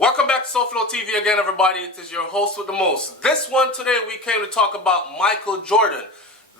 Welcome back to SouFLoTV again, everybody. It is your host with the most. This one today we came to talk about Michael Jordan.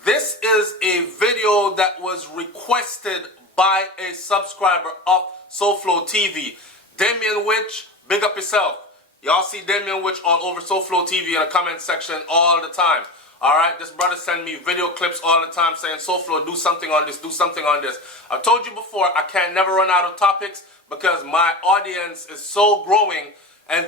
This is a video that was requested by a subscriber of SouFLoTV. Damien Witch, big up yourself. Y'all see Damien Witch all over SouFLoTV in the comment section all the time. Alright, this brother send me video clips all the time saying, SouFlo, do something on this, do something on this. I've told you before, I can't never run out of topics because my audience is so growing and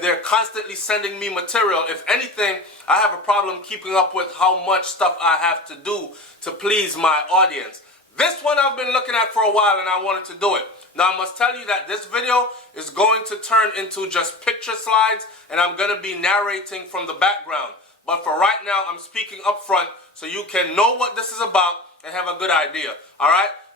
they're constantly sending me material. If anything, I have a problem keeping up with how much stuff I have to do to please my audience. This one I've been looking at for a while and I wanted to do it. Now I must tell you that this video is going to turn into just picture slides and I'm going to be narrating from the background. But for right now, I'm speaking up front so you can know what this is about and have a good idea. Alright?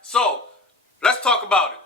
So, let's talk about it.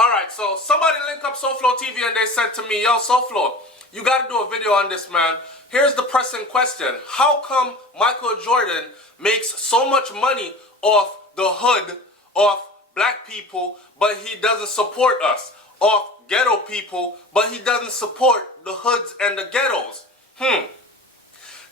Alright, so somebody linked up SouFLoTV and they said to me, yo, SouFlo, you got to do a video on this, man. Here's the pressing question. How come Michael Jordan makes so much money off the hood, off black people, but he doesn't support us? Off ghetto people, but he doesn't support the hoods and the ghettos?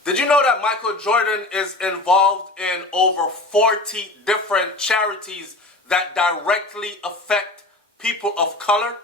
Did you know that Michael Jordan is involved in over 40 different charities that directly affect people of color?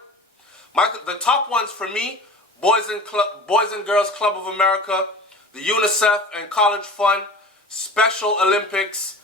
The top ones for me, Boys and Girls Club of America, the UNICEF and College Fund, Special Olympics,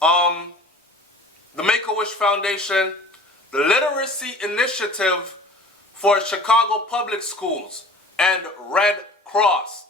the Make-A-Wish Foundation, the Literacy Initiative for Chicago Public Schools, and Red Cross.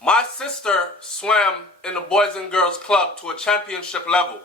My sister swam in the Boys and Girls Club to a championship level.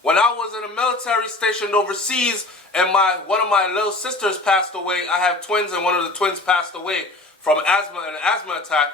When I was in a military stationed overseas and one of my little sisters passed away, I have twins and one of the twins passed away from asthma and an asthma attack.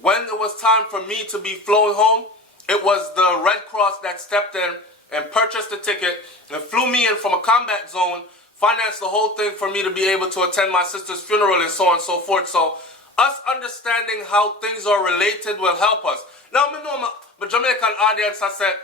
When it was time for me to be flown home, it was the Red Cross that stepped in and purchased the ticket and flew me in from a combat zone, financed the whole thing for me to be able to attend my sister's funeral and so on and so forth. So us understanding how things are related will help us. Now, I know my Jamaican audience has said,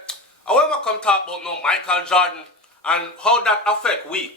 I want to come talk about no Michael Jordan and how that affect we.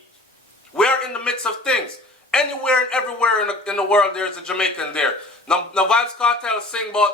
We're in the midst of things. Anywhere and everywhere in the world there is a Jamaican there. Now Vybz Kartel sing about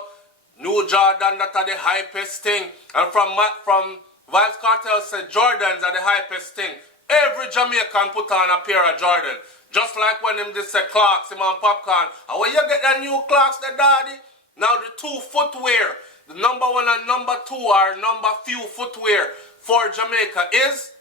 New Jordan, that are the hypest thing. And from Vybz Kartel said Jordans are the hypest thing. Every Jamaican put on a pair of Jordan. Just like when him just said Clarks, him on popcorn. And when you get that new Clarks, the daddy, now the two footwear, the number one and number two are number few footwear for Jamaica is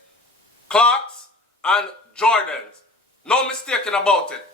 Clarks and Jordans. No mistaking about it.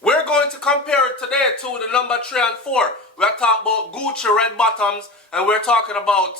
We're going to compare it today to the number 3 and 4. We're talking about Gucci red bottoms and we're talking about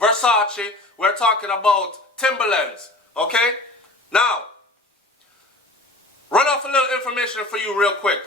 Versace. We're talking about Timberlands. Okay? Now, run off a little information for you real quick.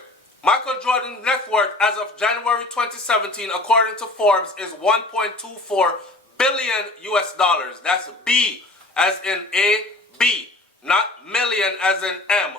Michael Jordan's net worth as of January 2017, according to Forbes, is 1.24 billion US dollars. That's B as in A, B. Not million as in M.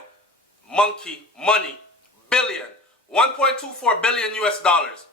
Monkey, money, billion. 1.24 billion US dollars.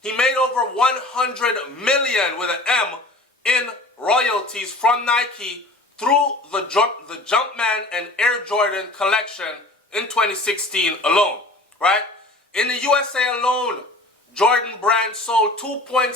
He made over 100 million with an M in royalties from Nike through the Jumpman and Air Jordan collection in 2016 alone, right? In the USA alone, Jordan brand sold 2.6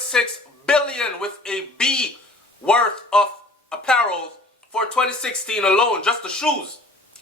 billion with a B worth of apparel for 2016 alone, just the shoes,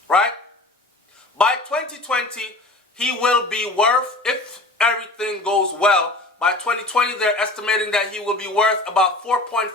right? By 2020, he will be worth, if everything goes well, by 2020 they're estimating that he will be worth about $4.5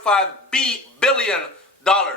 billion. A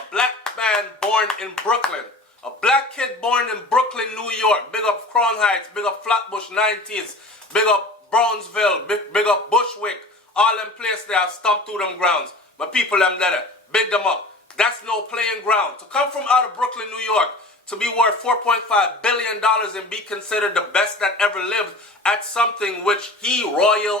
black man born in Brooklyn. A black kid born in Brooklyn, New York. Big up Crown Heights, big up Flatbush 90s, big up Brownsville, big up Bushwick. All them places they have stomped through them grounds. My people them there, big them up. That's no playing ground. To come from out of Brooklyn, New York, to be worth $4.5 billion and be considered the best that ever lived at something which royal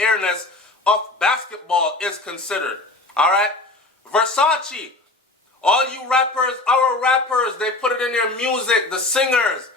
airness of basketball is considered. Alright? Versace. All you rappers, our rappers, they put it in their music, the singers,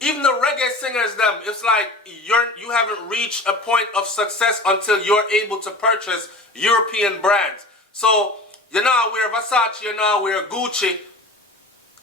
even the reggae singers, them, it's like you haven't reached a point of success until you're able to purchase European brands. So, you're not wear Versace, you're not wear Gucci,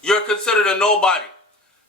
you're considered a nobody.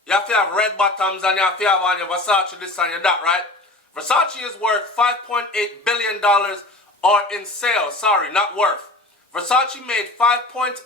You have to have red bottoms and you have to have on your Versace this and your that, right? Versace is worth $5.8 billion or in sales, sorry, not worth. Versace made $5.8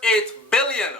billion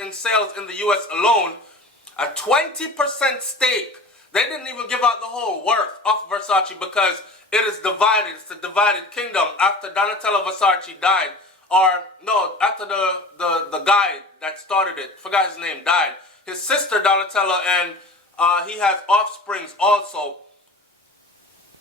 in sales in the US alone, a 20% stake. They didn't even give out the whole worth of Versace because it is divided. It's a divided kingdom. After Donatella Versace died, or no, after the guy that started it, forgot his name, died. His sister Donatella and he has offsprings also,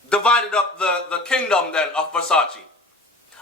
divided up the kingdom then of Versace.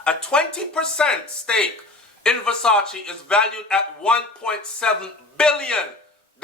A 20% stake in Versace is valued at $1.7 billion.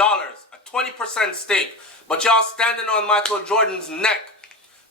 A 20% stake. But y'all standing on Michael Jordan's neck.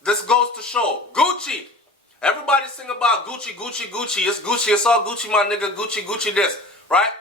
This goes to show. Gucci. Everybody sing about Gucci, Gucci, Gucci. It's Gucci. It's all Gucci, my nigga. Gucci, Gucci this. Right?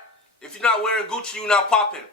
If you're not wearing Gucci, you're not popping.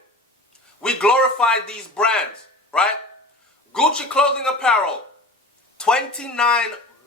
We glorified these brands. Right? Gucci clothing apparel. $29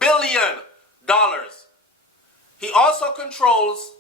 billion. He also controls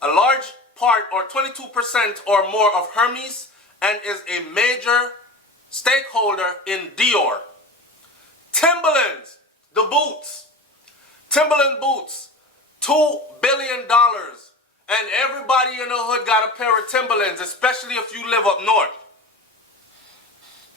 a large part, or 22% or more, of Hermes and is a major stakeholder in Dior. Timberlands, the boots. Timberland boots, $2 billion. And everybody in the hood got a pair of Timberlands, especially if you live up north.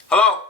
Hello?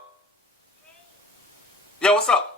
Yo, what's up?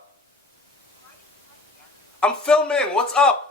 I'm filming. What's up?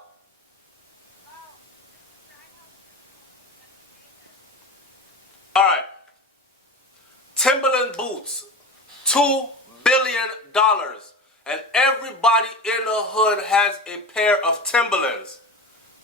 Alright. Timberland boots. $2 billion. And everybody in the hood has a pair of Timberlands.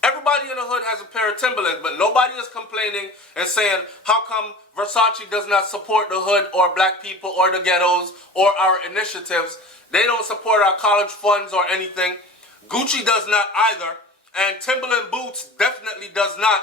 Everybody in the hood has a pair of Timberlands, but nobody is complaining and saying, how come Versace does not support the hood or black people or the ghettos or our initiatives? They don't support our college funds or anything. Gucci does not either. And Timberland boots definitely does not.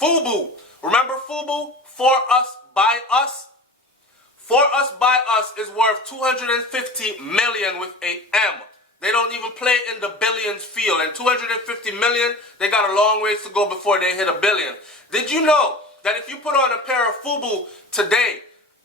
FUBU. Remember FUBU? For Us, By Us? For Us, By Us is worth $250 million with a M. They don't even play in the billions field. And $250 million, they got a long ways to go before they hit $1 billion. Did you know that if you put on a pair of FUBU today,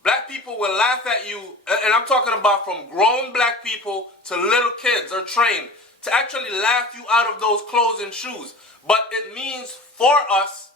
black people will laugh at you, and I'm talking about from grown black people to little kids are trained to actually laugh you out of those clothes and shoes. But it means For Us,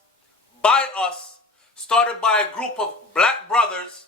By Us, started by a group of black brothers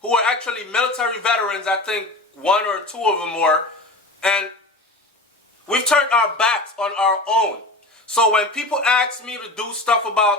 who were actually military veterans. I think one or two of them were. And we've turned our backs on our own. So when people ask me to do stuff about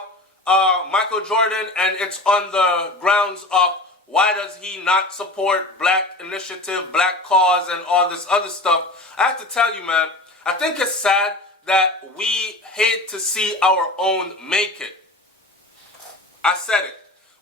Michael Jordan, and it's on the grounds of why does he not support black initiative, black cause, and all this other stuff, I have to tell you, man, I think it's sad that we hate to see our own make it. I said it.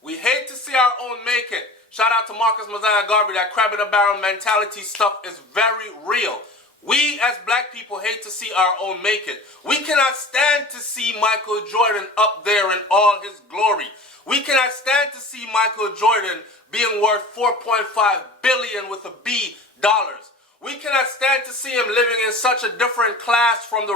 We hate to see our own make it. Shout out to Marcus Mosiah Garvey. That crab in a barrel mentality stuff is very real. We as black people hate to see our own make it. We cannot stand to see Michael Jordan up there in all his glory. We cannot stand to see Michael Jordan being worth $4.5 billion with a B dollars. We cannot stand to see him living in such a different class from the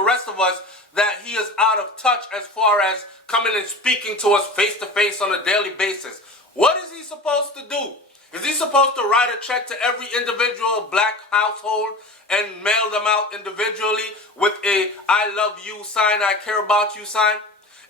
rest of us that he is out of touch as far as coming and speaking to us face to face on a daily basis. What is he supposed to do? Is he supposed to write a check to every individual black household and mail them out individually with a I love you sign, I care about you sign?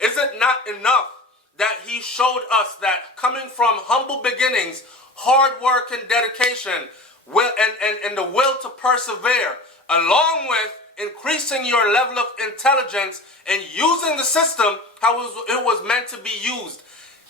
Is it not enough that he showed us that coming from humble beginnings, hard work and dedication, and the will to persevere, along with increasing your level of intelligence and using the system how it was meant to be used?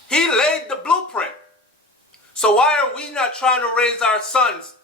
He laid the blueprint. So why are we not trying to raise our sons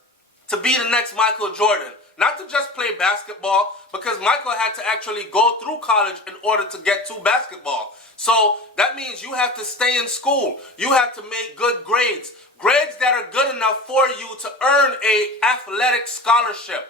to be the next Michael Jordan? Not to just play basketball, because Michael had to actually go through college in order to get to basketball. So that means you have to stay in school. You have to make good grades. Grades that are good enough for you to earn an athletic scholarship.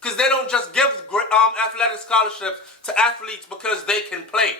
Because they don't just give athletic scholarships to athletes because they can play.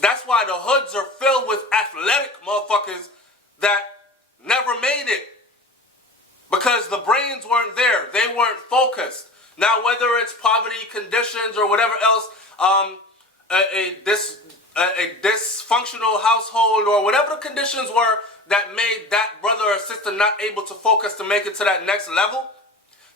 That's why the hoods are filled with athletic motherfuckers that never made it. Because the brains weren't there. They weren't focused. Now, whether it's poverty conditions or whatever else, this a dysfunctional household or whatever the conditions were that made that brother or sister not able to focus to make it to that next level,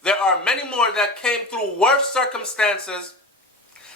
there are many more that came through worse circumstances,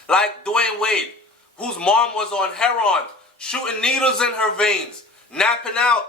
like Dwayne Wade, whose mom was on heroin, shooting needles in her veins, napping out.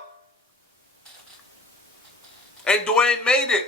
And Dwayne made it.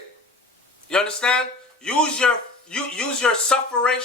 You understand? Use your suffering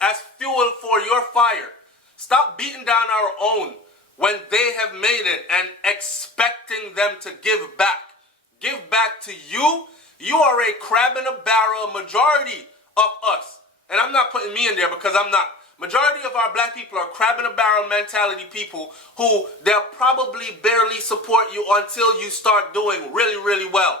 as fuel for your fire. Stop beating down our own when they have made it and expecting them to give back. Give back to you. You are a crab in a barrel majority of us. And I'm not putting me in there because I'm not. Majority of our black people are crab in a barrel mentality people who they'll probably barely support you until you start doing really, really well.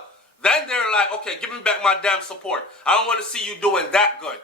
Then they're like, okay, give me back my damn support. I don't want to see you doing that good.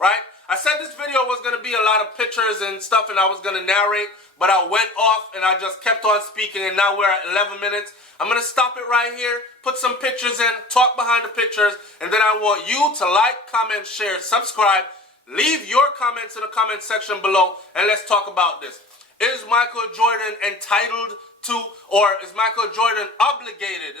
Right? I said this video was going to be a lot of pictures and stuff and I was going to narrate, but I went off and I just kept on speaking and now we're at 11 minutes. I'm going to stop it right here, put some pictures in, talk behind the pictures, and then I want you to like, comment, share, subscribe. Leave your comments in the comment section below and let's talk about this. Is Michael Jordan entitled to, or is Michael Jordan obligated,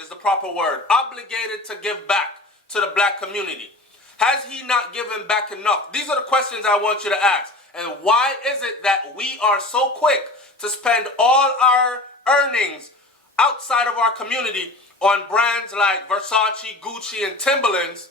is the proper word, obligated to give back to the black community? Has he not given back enough? These are the questions I want you to ask. And why is it that we are so quick to spend all our earnings outside of our community on brands like Versace, Gucci, and Timberlands,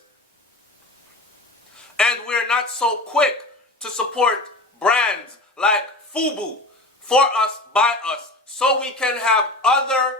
and we're not so quick to support brands like FUBU, for us, by us, so we can have other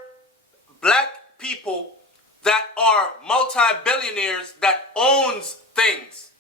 black people that are multi-billionaires that owns things?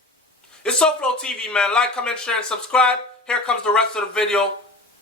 It's SouFLoTV, man. Like, comment, share, and subscribe. Here comes the rest of the video.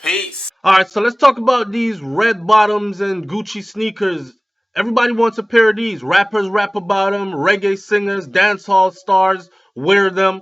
Peace. Alright, so let's talk about these red bottoms and Gucci sneakers. Everybody wants a pair of these. Rappers rap about them. Reggae singers, dancehall stars wear them.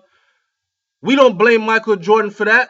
We don't blame Michael Jordan for that.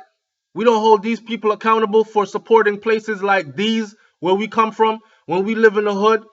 We don't hold these people accountable for supporting places like these where we come from when we live in the hood.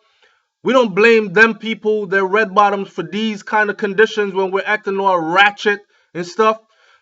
We don't blame them people, their red bottoms, for these kind of conditions when we're acting all ratchet and stuff.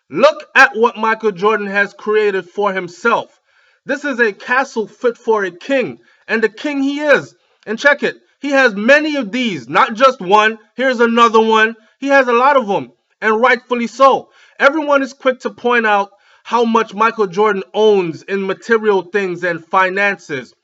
Look at what Michael Jordan has created for himself. This is a castle fit for a king, and the king he is. And check it. He has many of these, not just one. Here's another one. He has a lot of them, and rightfully so. Everyone is quick to point out how much Michael Jordan owns in material things and finances.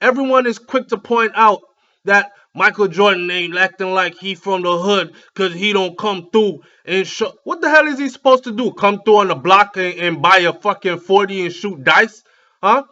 Everyone is quick to point out that Michael Jordan ain't acting like he from the hood because he don't come through and show. What the hell is he supposed to do? Come through on the block and buy a fucking 40 and shoot dice? Huh?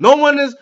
No one is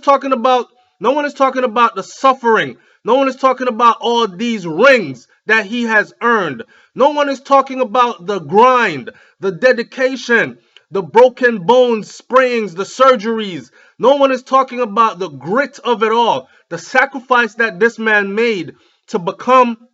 talking about the suffering. No one is talking about all these rings that he has earned. No one is talking about the grind, the dedication, the broken bones, sprains, the surgeries. No one is talking about the grit of it all, the sacrifice that this man made to become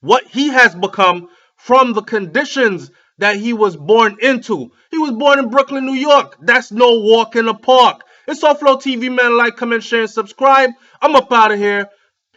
what he has become from the conditions that he was born into. He was born in Brooklyn, New York. That's no walk in the park. It's SouFLoTV, man. Like, comment, share, and subscribe. I'm up out of here.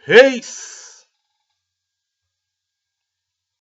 Peace.